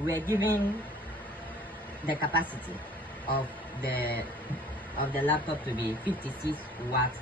we're given the capacity of the laptop to be 56 watts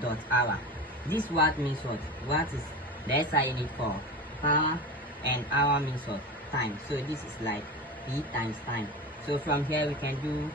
dot hour. This watt means what? Watt is the SI unit for power, and hour means what? Time. So this is like P times time. So from here we can do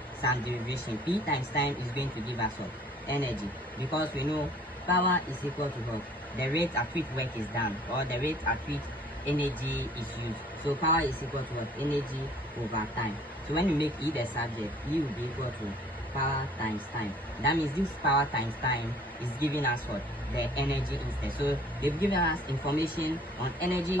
some derivation. P times time is going to give us what? Energy, because we know power is equal to what? The rate at which work is done, or the rate at which energy is used. So power is equal to what? Energy over time. So when you make E the subject, E will be equal to power times time. That means this power times time is giving us what? The energy instead. So they've given us information on energy,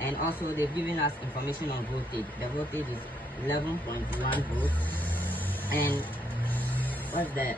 and also they've given us information on voltage. The voltage is 11.1 volts, and what's the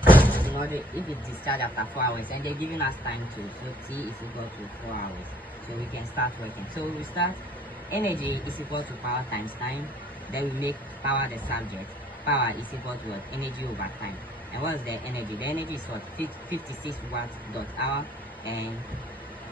order if it discharged after 4 hours, and they're giving us time too. So T is equal to 4 hours. So we can start working. So we start, energy is equal to power times time. Then we make power the subject. Power is equal to what? Energy over time. And what's the energy? The energy is what? 56 watts dot hour, and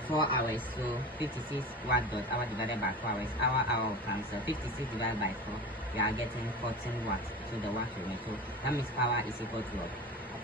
4 hours. So 56 watt dot hour divided by 4 hours. Hour will cancel. 56 divided by 4, we are getting 14 watts. So the watt remains. So that means power is equal to what?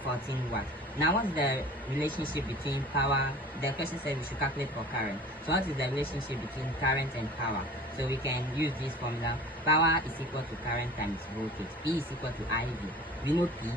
14 watts. Now what's the relationship between power? The question said we should calculate for current. So what is the relationship between current and power? So we can use this formula. Power is equal to current times voltage. P is equal to IV. We know P,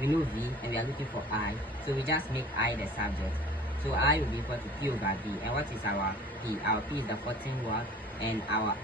we know V, and we are looking for I. So we just make I the subject. So I will be equal to P over V. And what is our P? Our P is the 14 watt, and our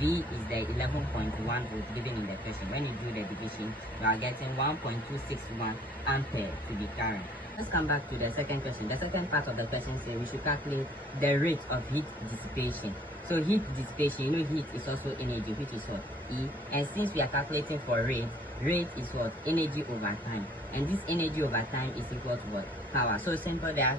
V is the 11.1 volt given in the question. When you do the division, you are getting 1.261 ampere to be current. Let's come back to the second question. The second part of the question says we should calculate the rate of heat dissipation. So heat dissipation, you know heat is also energy, which is what? E. And since we are calculating for rate, rate is what? Energy over time. And this energy over time is equal to what? Power. So simple, they are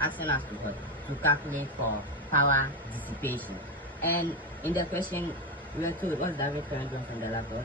asking us to what? To calculate for power dissipation. And in the question, we are told what's the average current run from the laptop?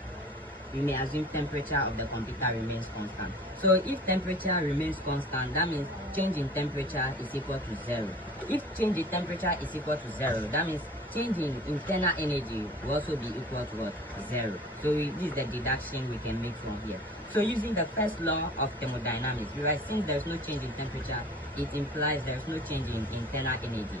We may assume temperature of the computer remains constant. So if temperature remains constant, that means change in temperature is equal to 0. If change in temperature is equal to 0, that means change in internal energy will also be equal to what? 0. So this is the deduction we can make from here. So using the first law of thermodynamics, we realize since there is no change in temperature, it implies there is no change in internal energy.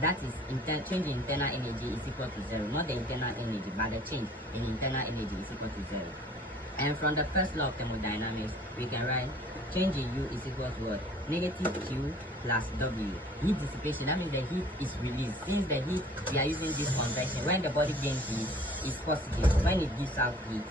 That is, change in internal energy is equal to 0. Not the internal energy, but the change in internal energy is equal to 0. And from the first law of thermodynamics, we can write change in U is equal to what? Negative Q plus W. Heat dissipation, that means the heat is released. Since the heat, we are using this convention. When the body gains heat, it's positive. When it gives out heat,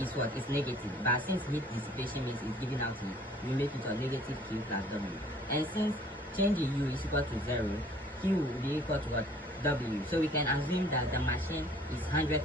it's what? It's negative. But since heat dissipation means it's giving out heat, we make it a negative Q plus W. And since change in U is equal to 0, Q will be equal to what? W. So we can assume that the machine is 100%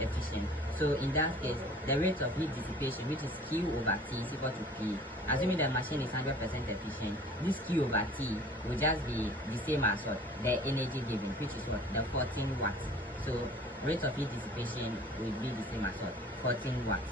efficient. So in that case, the rate of heat dissipation, which is Q over T, is equal to P. Assuming the machine is 100% efficient, this Q over T will just be the same as what? The energy given, which is what? The 14 watts. So rate of heat dissipation will be the same as what? 14 watts.